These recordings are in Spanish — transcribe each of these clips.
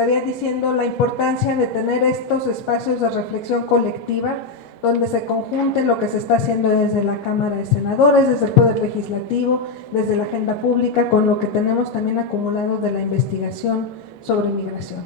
Estaría diciendo la importancia de tener estos espacios de reflexión colectiva donde se conjunte lo que se está haciendo desde la Cámara de Senadores, desde el Poder Legislativo, desde la agenda pública, con lo que tenemos también acumulado de la investigación sobre migración.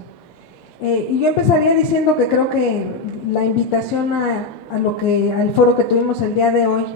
Y yo empezaría diciendo que creo que la invitación al foro que tuvimos el día de hoy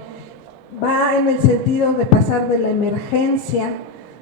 va en el sentido de pasar de la emergencia,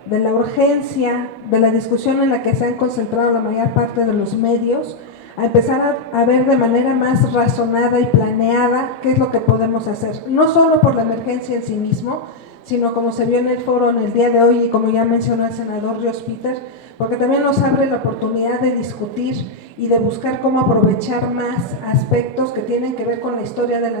de la urgencia, de la discusión en la que se han concentrado la mayor parte de los medios, a empezar a ver de manera más razonada y planeada qué es lo que podemos hacer, no solo por la emergencia en sí mismo, sino como se vio en el foro en el día de hoy y como ya mencionó el senador Rios Peter, porque también nos abre la oportunidad de discutir y de buscar cómo aprovechar más aspectos que tienen que ver con la historia de la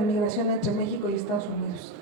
migración entre México y Estados Unidos.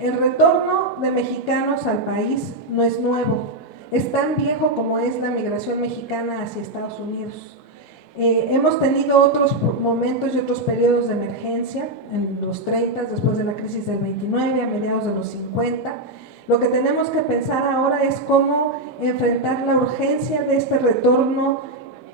El retorno de mexicanos al país no es nuevo, es tan viejo como es la migración mexicana hacia Estados Unidos. Hemos tenido otros momentos y otros periodos de emergencia, en los 30, después de la crisis del 29, a mediados de los 50. Lo que tenemos que pensar ahora es cómo enfrentar la urgencia de este retorno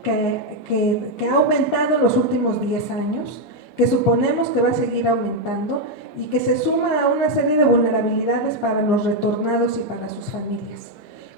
que ha aumentado en los últimos 10 años, que suponemos que va a seguir aumentando y que se suma a una serie de vulnerabilidades para los retornados y para sus familias.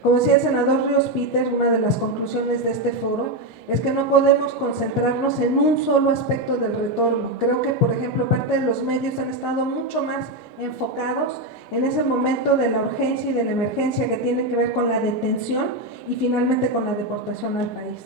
Como decía el senador Rios Peter, una de las conclusiones de este foro es que no podemos concentrarnos en un solo aspecto del retorno. Creo que, por ejemplo, parte de los medios han estado mucho más enfocados en ese momento de la urgencia y de la emergencia que tiene que ver con la detención y finalmente con la deportación al país.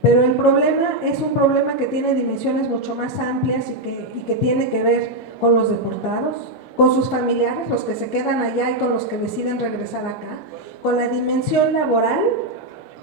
Pero el problema es un problema que tiene dimensiones mucho más amplias y que tiene que ver con los deportados, con sus familiares, los que se quedan allá y con los que deciden regresar acá, con la dimensión laboral,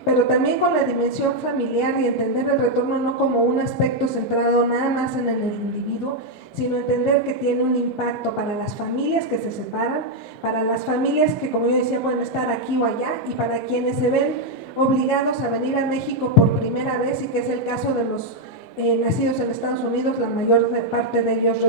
pero también con la dimensión familiar y entender el retorno no como un aspecto centrado nada más en el individuo, sino entender que tiene un impacto para las familias que se separan, para las familias que, como yo decía, pueden estar aquí o allá, y para quienes se ven obligados a venir a México por primera vez, y que es el caso de los nacidos en Estados Unidos, la mayor parte de ellos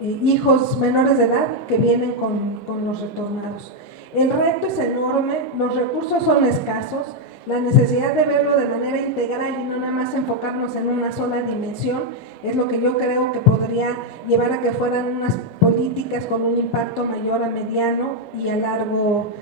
hijos menores de edad que vienen con los retornados. El reto es enorme, los recursos son escasos, la necesidad de verlo de manera integral y no nada más enfocarnos en una sola dimensión es lo que yo creo que podría llevar a que fueran unas políticas con un impacto mayor a mediano y a largo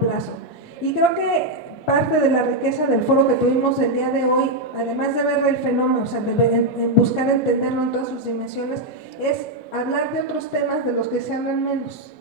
plazo. Y creo que parte de la riqueza del foro que tuvimos el día de hoy, además de ver el fenómeno, o sea, en buscar entenderlo en todas sus dimensiones, es hablar de otros temas de los que se hablan menos.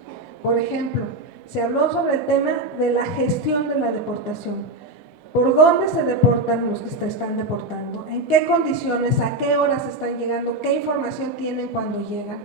Por ejemplo, se habló sobre el tema de la gestión de la deportación. ¿Por dónde se deportan los que se están deportando? ¿En qué condiciones? ¿A qué horas están llegando? ¿Qué información tienen cuando llegan?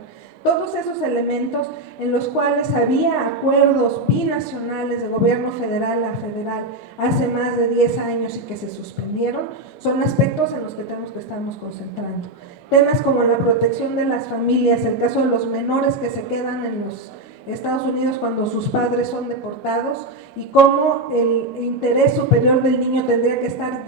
Todos esos elementos en los cuales había acuerdos binacionales de gobierno federal a federal hace más de 10 años y que se suspendieron, son aspectos en los que tenemos que estarnos concentrando. Temas como la protección de las familias, el caso de los menores que se quedan en los Estados Unidos cuando sus padres son deportados y cómo el interés superior del niño tendría que estar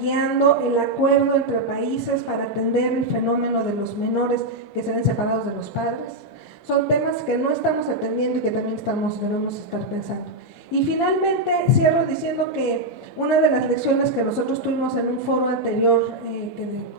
guiando el acuerdo entre países para atender el fenómeno de los menores que se ven separados de los padres. Son temas que no estamos atendiendo y que también debemos estar pensando. Y finalmente cierro diciendo que una de las lecciones que nosotros tuvimos en un foro anterior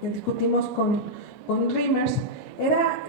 que discutimos con Reimers era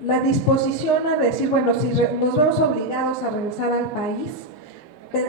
la disposición a decir, bueno, si nos vemos obligados a regresar al país,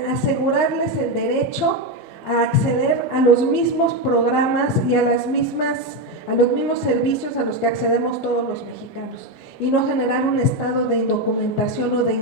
asegurarles el derecho a acceder a los mismos programas y a los mismos servicios a los que accedemos todos los mexicanos y no generar un estado de indocumentación o de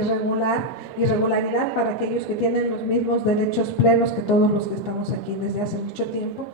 irregularidad para aquellos que tienen los mismos derechos plenos que todos los que estamos aquí desde hace mucho tiempo,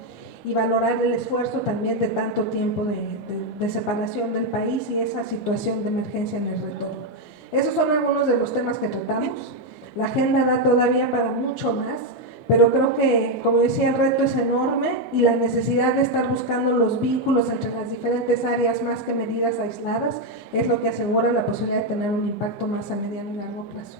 y valorar el esfuerzo también de tanto tiempo de separación del país y esa situación de emergencia en el retorno. Esos son algunos de los temas que tratamos. La agenda da todavía para mucho más, pero creo que, como decía, el reto es enorme y la necesidad de estar buscando los vínculos entre las diferentes áreas más que medidas aisladas es lo que asegura la posibilidad de tener un impacto más a mediano y largo plazo.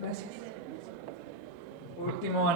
Gracias. Último, Ana.